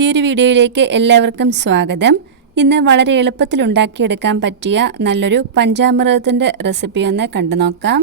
പുതിയൊരു വീഡിയോയിലേക്ക് എല്ലാവർക്കും സ്വാഗതം. ഇന്ന് വളരെ എളുപ്പത്തിൽ ഉണ്ടാക്കിയെടുക്കാൻ പറ്റിയ നല്ലൊരു പഞ്ചാമൃതത്തിൻ്റെ റെസിപ്പി ഒന്ന് കണ്ടു നോക്കാം.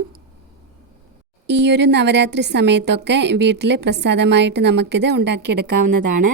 ഈ ഒരു നവരാത്രി സമയത്തൊക്കെ വീട്ടിൽ പ്രസാദമായിട്ട് നമുക്കിത് ഉണ്ടാക്കിയെടുക്കാവുന്നതാണ്.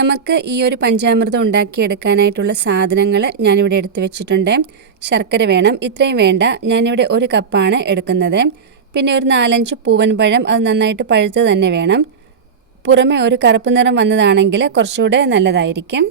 നമുക്ക് ഈ ഒരു പഞ്ചാമൃതം ഉണ്ടാക്കിയെടുക്കാനായിട്ടുള്ള സാധനങ്ങൾ ഞാനിവിടെ എടുത്തു വെച്ചിട്ടുണ്ട്. ശർക്കര വേണം, ഇത്രയും വേണ്ട. ഞാനിവിടെ 1 കപ്പാണ് എടുക്കുന്നത്. പിന്നെ ഒരു 4-5 പൂവൻ പഴം, അത് നന്നായിട്ട് പഴുത്ത് തന്നെ വേണം. പുറമെ ഒരു കറുപ്പ് നിറം വന്നതാണെങ്കിൽ കുറച്ചുകൂടെ നല്ലതായിരിക്കും.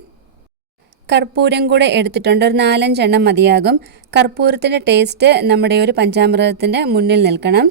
കർപ്പൂരം കൂടെ എടുത്തിട്ടുണ്ട്, ഒരു 4-5 എണ്ണം മതിയാകും. കർപ്പൂരത്തിൻ്റെ ടേസ്റ്റ് നമ്മുടെ ഒരു പഞ്ചാമൃതത്തിൻ്റെ മുന്നിൽ നിൽക്കണം.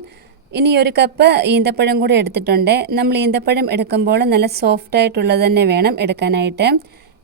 ഇനി 1 കപ്പ് ഈന്തപ്പഴം കൂടെ എടുത്തിട്ടുണ്ട്. നമ്മൾ ഈന്തപ്പഴം എടുക്കുമ്പോൾ നല്ല സോഫ്റ്റായിട്ടുള്ളത് തന്നെ വേണം എടുക്കാനായിട്ട്.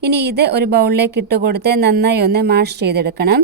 ഇനി ഇത് ഒരു ബൗളിലേക്ക് ഇട്ട് കൊടുത്ത് നന്നായി ഒന്ന് മാഷ് ചെയ്തെടുക്കണം.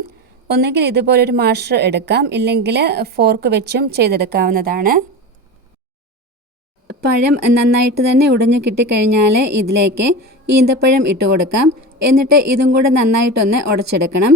ഒന്നുകിൽ ഇതുപോലൊരു മാഷർ എടുക്കാം, ഇല്ലെങ്കിൽ ഫോർക്ക് വെച്ചും ചെയ്തെടുക്കാവുന്നതാണ്. പഴം നന്നായിട്ട് തന്നെ ഉടഞ്ഞു കിട്ടിക്കഴിഞ്ഞാൽ ഇതിലേക്ക് ഈന്തപ്പഴം ഇട്ട് കൊടുക്കാം. എന്നിട്ട് ഇതും കൂടെ നന്നായിട്ടൊന്ന് ഉടച്ചെടുക്കണം.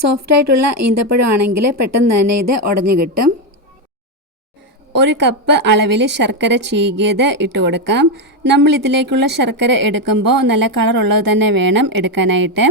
സോഫ്റ്റായിട്ടുള്ള ഈന്തപ്പഴം ആണെങ്കിൽ പെട്ടെന്ന് തന്നെ ഇത് ഉടഞ്ഞു കിട്ടും. 1 കപ്പ് അളവിൽ ശർക്കര ചീകിയത് ഇട്ട് കൊടുക്കാം. നമ്മൾ ഇതിലേക്കുള്ള ശർക്കര എടുക്കുമ്പോൾ നല്ല കളറുള്ളത് തന്നെ വേണം എടുക്കാനായിട്ട്.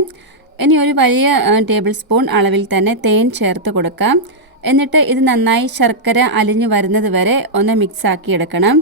ഇനി ഒരു വലിയ ടേബിൾ സ്പൂൺ അളവിൽ തന്നെ തേൻ ചേർത്ത് കൊടുക്കാം. എന്നിട്ട് ഇത് നന്നായി ശർക്കര അലിഞ്ഞു വരുന്നത് വരെ ഒന്ന് മിക്സാക്കി എടുക്കണം.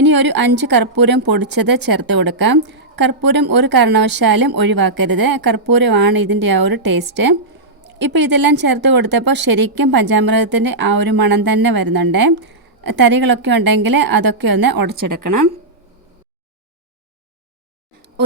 ഇനി ഒരു 5 കർപ്പൂരം പൊടിച്ചത് ചേർത്ത് കൊടുക്കാം. കർപ്പൂരം ഒരു കാരണവശാലും ഒഴിവാക്കരുത്, കർപ്പൂരമാണ് ഇതിൻ്റെ ആ ഒരു ടേസ്റ്റ്. ഇപ്പോൾ ഇതെല്ലാം ചേർത്ത് കൊടുത്തപ്പോൾ ശരിക്കും പഞ്ചാമൃതത്തിൻ്റെ ആ ഒരു മണം തന്നെ വരുന്നുണ്ട്. തരികളൊക്കെ ഉണ്ടെങ്കിൽ അതൊക്കെ ഒന്ന് ഉടച്ചെടുക്കണം.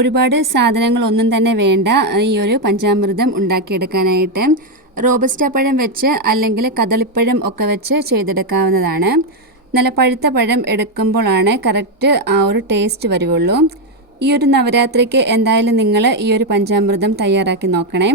ഒരുപാട് സാധനങ്ങളൊന്നും തന്നെ വേണ്ട ഈ ഒരു പഞ്ചാമൃതം ഉണ്ടാക്കിയെടുക്കാനായിട്ട്. റോബസ്റ്റ പഴം വെച്ച് അല്ലെങ്കിൽ കദളിപ്പഴം ഒക്കെ വെച്ച് ചെയ്തെടുക്കാവുന്നതാണ്. നല്ല പഴുത്ത പഴം എടുക്കുമ്പോഴാണ് കറക്റ്റ് ആ ഒരു ടേസ്റ്റ് വരുള്ളൂ. ഈ ഒരു നവരാത്രിക്ക് എന്തായാലും നിങ്ങൾ ഈ ഒരു പഞ്ചാമൃതം തയ്യാറാക്കി നോക്കണേ.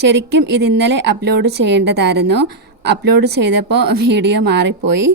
ശരിക്കും ഇത് ഇന്നലെ അപ്ലോഡ് ചെയ്യേണ്ടതായിരുന്നു. അപ്ലോഡ് ചെയ്തപ്പോൾ വീഡിയോ മാറിപ്പോയി.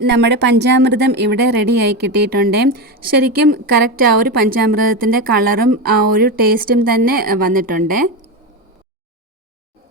നമ്മുടെ പഞ്ചാമൃതം ഇവിടെ റെഡിയായി കിട്ടിയിട്ടുണ്ട്. ശരിക്കും കറക്റ്റ് ആ ഒരു പഞ്ചാമൃതത്തിൻ്റെ കളറും ആ ഒരു ടേസ്റ്റും തന്നെ വന്നിട്ടുണ്ട്.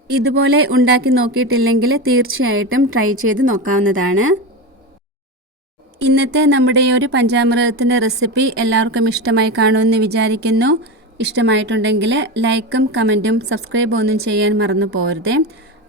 ഇതുപോലെ ഉണ്ടാക്കി നോക്കിയിട്ടില്ലെങ്കിൽ തീർച്ചയായിട്ടും ട്രൈ ചെയ്ത് നോക്കാവുന്നതാണ്. ഇന്നത്തെ നമ്മുടെ ഈ ഒരു പഞ്ചാമൃതത്തിൻ്റെ റെസിപ്പി എല്ലാവർക്കും ഇഷ്ടമായി കാണുമെന്ന് വിചാരിക്കുന്നു. ഇഷ്ടമായിട്ടുണ്ടെങ്കിൽ ലൈക്കും കമൻറ്റും സബ്സ്ക്രൈബും ഒന്നും ചെയ്യാൻ മറന്നു പോകരുത്.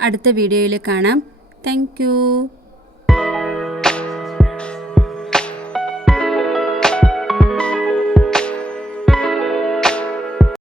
അടുത്ത വീഡിയോയിൽ കാണാം. താങ്ക്